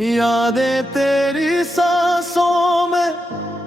यादें तेरी सांसों में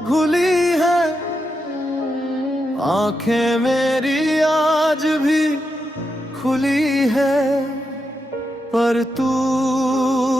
घुली है, आंखें मेरी आज भी खुली है, पर तू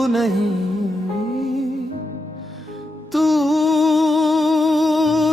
नहीं, तू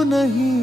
नहीं।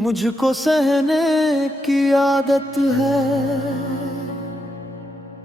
मुझको सहने की आदत है,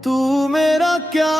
तू मेरा क्या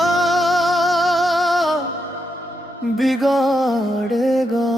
बिगाड़ेगा।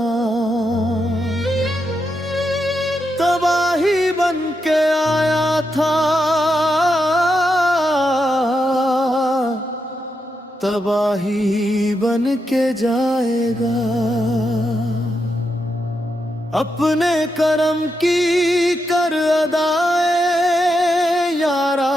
तबाही बन के आया था, तबाही बन के जाएगा। अपने करम की कर अदाए यारा,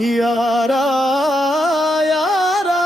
यारा यारा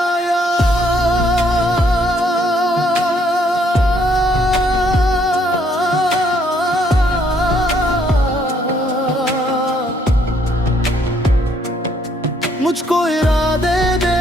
मुझको इरादे दे,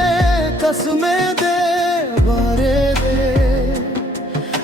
कसमें दे, वारे दे,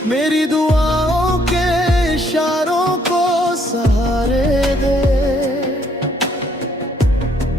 मेरी दुआओं के इशारों को सहारे दे।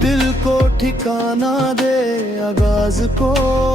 दिल को ठिकाना दे, आगाज को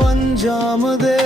अंजाम दे,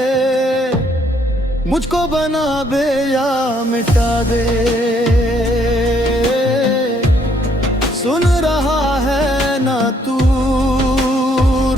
मुझको बना दे या मिटा दे। सुन रहा है ना तू,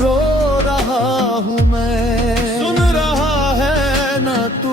रो रहा हूँ मैं। सुन रहा है ना तू,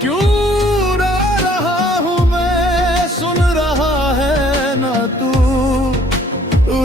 क्यों रो रहा हूँ मैं। सुन रहा है ना तू,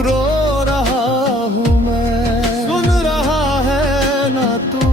रो रहा हूँ मैं। सुन रहा है ना तू।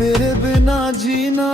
तेरे बिना जीना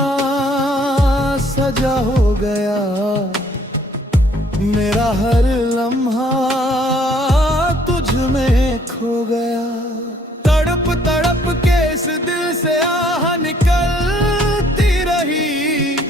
सजा हो गया, मेरा हर लम्हा तुझ में खो गया। तड़प तड़प के इस दिल से आह निकलती रही,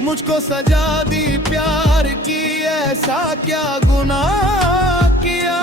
मुझको सजा दी प्यार की, ऐसा क्या गुनाह किया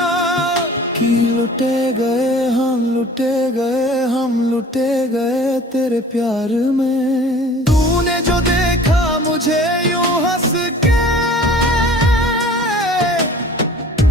कि लुटे गए हम, लुटे गए हम, लुटे गए तेरे प्यार में। तूने जो देखा मुझे यूं हंस के,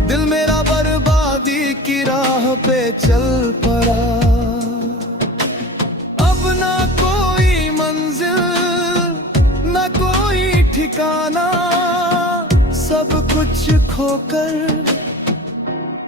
दिल मेरा बर्बादी की राह पे चल पड़ा। अब ना कोई मंजिल, ना कोई ठिकाना, सब कुछ खोकर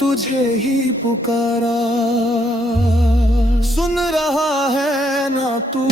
तुझे ही पुकारा। सुन रहा है ना तू,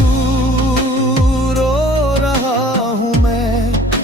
रो रहा हूँ मैं,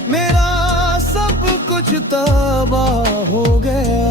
मेरा सब कुछ तबाह हो गया।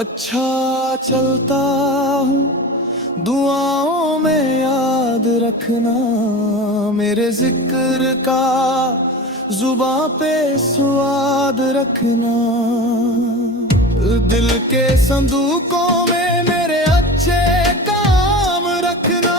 अच्छा चलता हूँ, दुआओं में याद रखना, मेरे जिक्र का जुबां पे स्वाद रखना। दिल के संदूकों में मेरे अच्छे काम रखना,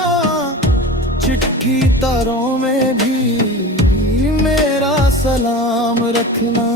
चिट्ठी तारों में भी मेरा सलाम रखना।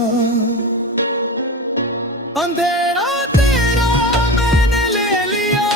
अंधेरा तेरा मैंने ले लिया,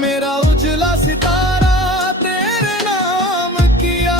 मेरा उजला सितारा तेरे नाम किया।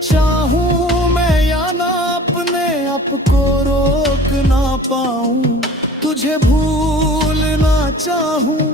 चाहूं मैं या ना अपने आप को रोक ना पाऊं, तुझे भूलना चाहूं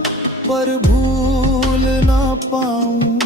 पर भूल ना पाऊं।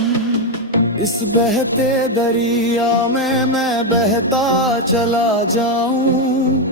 इस बहते दरिया में मैं बहता चला जाऊं,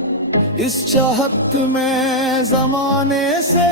इस चाहत में जमाने से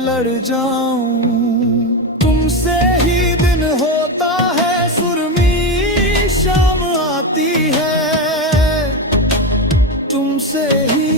लड़ जाऊं। तुमसे ही दिन होता है, सुरमी शाम आती है, तुमसे ही।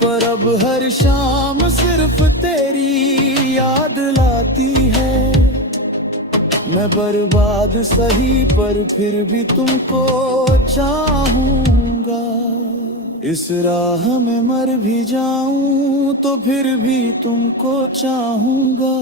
पर अब हर शाम सिर्फ तेरी याद लाती है, मैं बर्बाद सही पर फिर भी तुमको चाहूंगा। इस राह में मर भी जाऊं तो फिर भी तुमको चाहूंगा।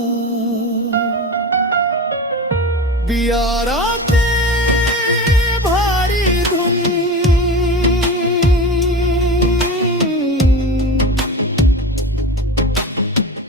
दिया रातें भारी धुन,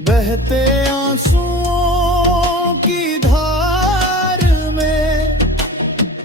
बहते आंसुओं की धार में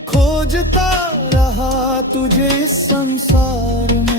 खोजता रहा तुझे इस संसार में।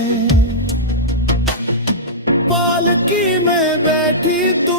पालकी में बैठी तू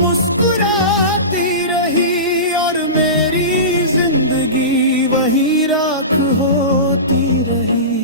मुस्कुराती रही और मेरी जिंदगी वहीं राख होती रही।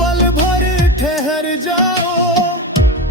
पल भर ठहर जाओ,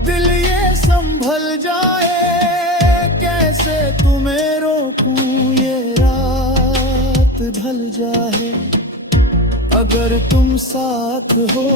दिल ये संभल जाए, कैसे तुम्हें रोकूं ये रात ढल जाए। अगर तुम साथ हो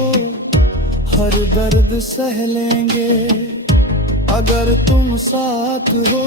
हर दर्द सह लेंगे, अगर तुम साथ हो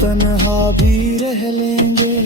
तन्हा भी रह लेंगे।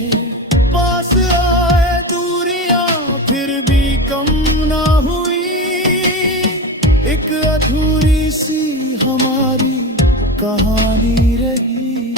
पास आए दूरियां फिर भी कम ना हुई, एक अधूरी सी हमारी कहानी रही।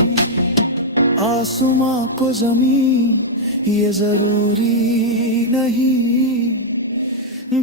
आसमां को जमीन ये जरूरी नहीं,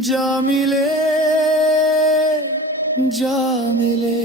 जा मिले जा मिले।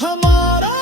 हमारा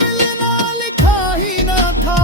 मिलना लिखा ही ना था,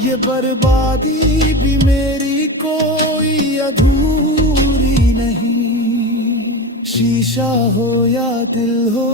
ये बर्बादी भी मेरी कोई अधूरी नहीं। शीशा हो या दिल हो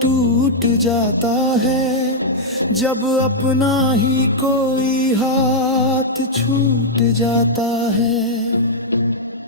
टूट जाता है, जब अपना ही कोई हाथ छूट जाता है।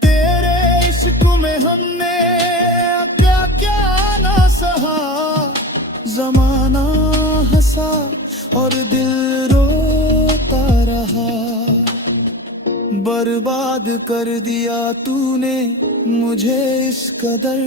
तेरे इश्क में हमने क्या क्या ना सहा, जमाना हंसा और दिल रोता रहा। बर्बाद कर दिया तूने मुझे इस कदर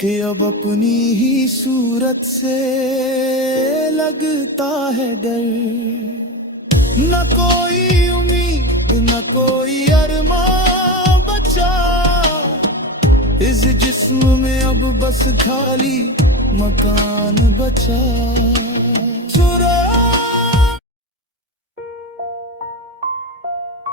कि अब अपनी ही सूरत से लगता है डर। न कोई उम्मीद न कोई अरमान बचा, इस जिस्म में अब बस खाली मकान बचा। चुरा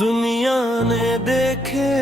दुनिया ने देखे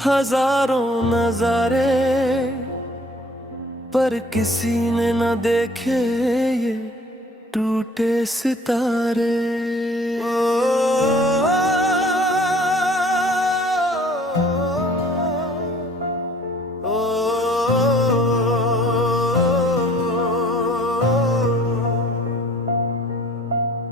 हजारों नजारे, पर किसी ने न देखे ये टूटे सितारे।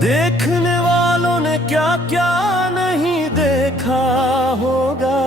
देखने वालों ने क्या क्या नहीं देखा होगा,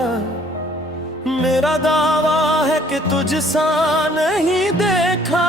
मेरा दावा है कि तुझसा नहीं देखा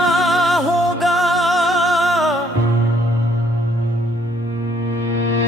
होगा।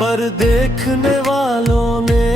पर देखने वालों ने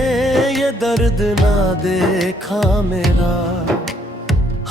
ये दर्द ना देखा मेरा,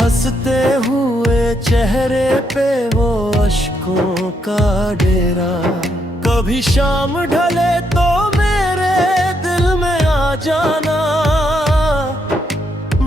हंसते हुए चेहरे पे वो अश्कों का डेरा। कभी शाम ढले तो मेरे दिल में आ जाना,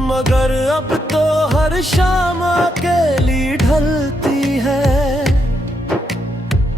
मगर अब तो हर शाम अकेली ढलती है।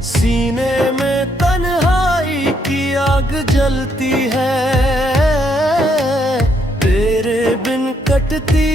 सीने में तन्हाई की आग जलती है, तेरे बिन कटती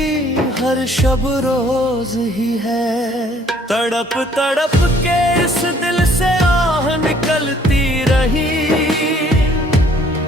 हर शब रोज ही है। तड़प तड़प के इस दिल से आह निकलती रही,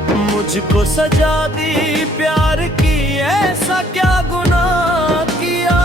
मुझको सजा दी प्यार की ऐसा क्या गुनाह किया।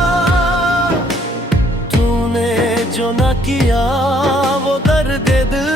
तूने जो न किया वो दर्द दिल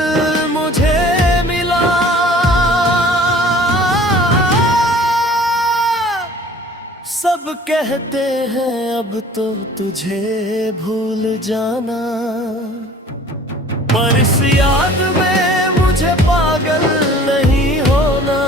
मुझे मिला। सब कहते हैं अब तो तुझे भूल जाना, पर इस याद में मुझे पागल नहीं होना।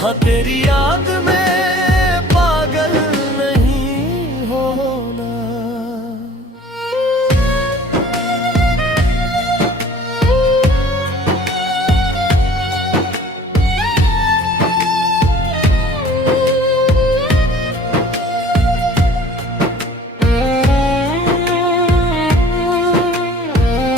हाँ तेरी याद में पागल नहीं होना।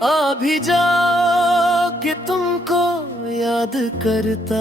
अभी जाओ कि तुमको याद करता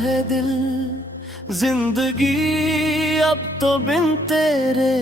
है दिल। जिंदगी अब तो बिन तेरे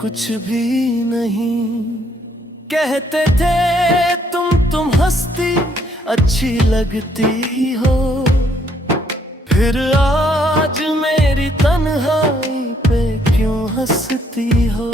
कुछ भी नहीं। कहते थे तुम हंसती अच्छी लगती हो। फिर आज मेरी तन्हाई पे क्यों हंसती हो।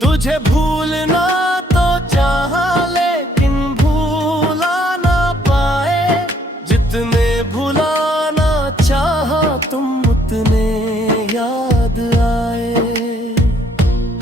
तुझे भूलना तो चाहा लेकिन भूला ना पाए। जितने भुलाना चाहा तुम उतने याद आए।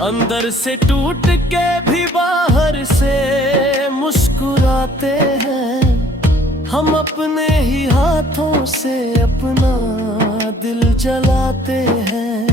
अंदर से टूट के भी बाहर से मुस्कुराते हैं। हम अपने ही हाथों से अपना दिल जलाते हैं।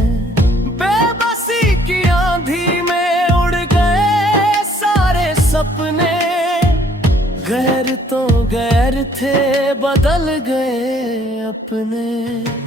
बेबसी की आंधी में उड़ गए सारे सपने। गैर तो गैर थे बदल गए अपने।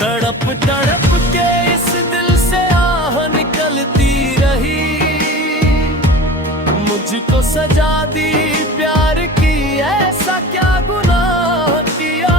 तड़प तड़प के इस दिल से आह निकलती रही। मुझको सजा दी प्यार की ऐसा क्या गुनाह किया।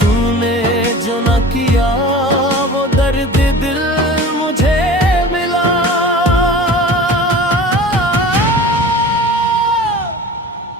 तूने जो ना किया वो दर्द दिल मुझे मिला।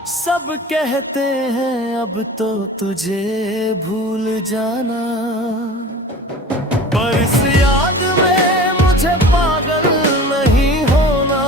सब कहते हैं अब तो तुझे भूल जाना। पर इस याद में मुझे पागल नहीं होना।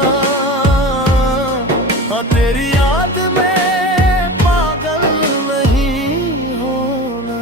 हाँ तेरी याद में पागल नहीं होना।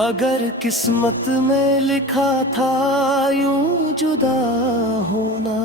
अगर किस्मत में लिखा था यूं जुदा होना।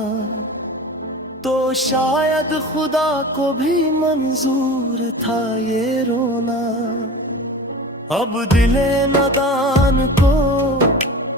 तो शायद खुदा को भी मंजूर था ये रोना। अब दिले नादान को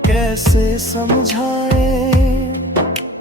कैसे समझाए।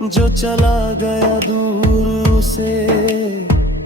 जो चला गया दूर से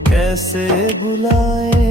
कैसे बुलाए।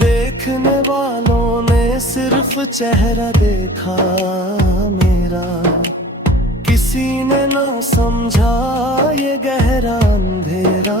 देखने वालों ने सिर्फ चेहरा देखा मेरा। किसी ने ना समझा ये गहरा अंधेरा।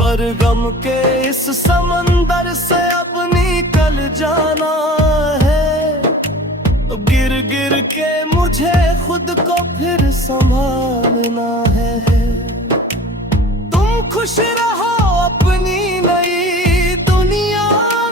पर गम के इस समंदर से अब निकल जाना है। गिर गिर के मुझे खुद को फिर संभालना है। तुम खुश रहो अपनी नई दुनिया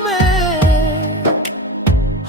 में।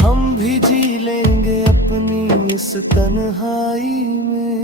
हम भी जी लेंगे अपनी इस तन्हाई में।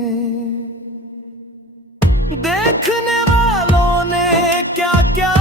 देखने वालों ने क्या क्या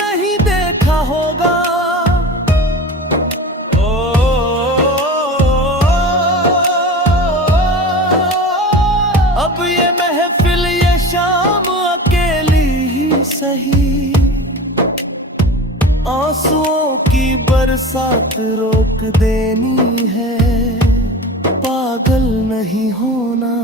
नहीं देखा होगा। अब ये महफिल ये शाम अकेली ही सही। आंसुओं की बरसात रोक देनी है। पागल नहीं होना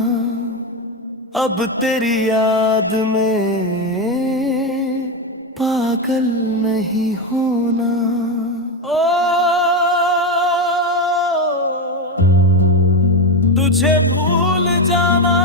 अब तेरी याद में। पागल नहीं होना। ओ तुझे भूल जाना।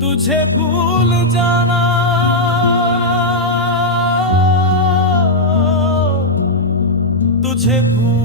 तुझे भूल जाना। तुझे भूल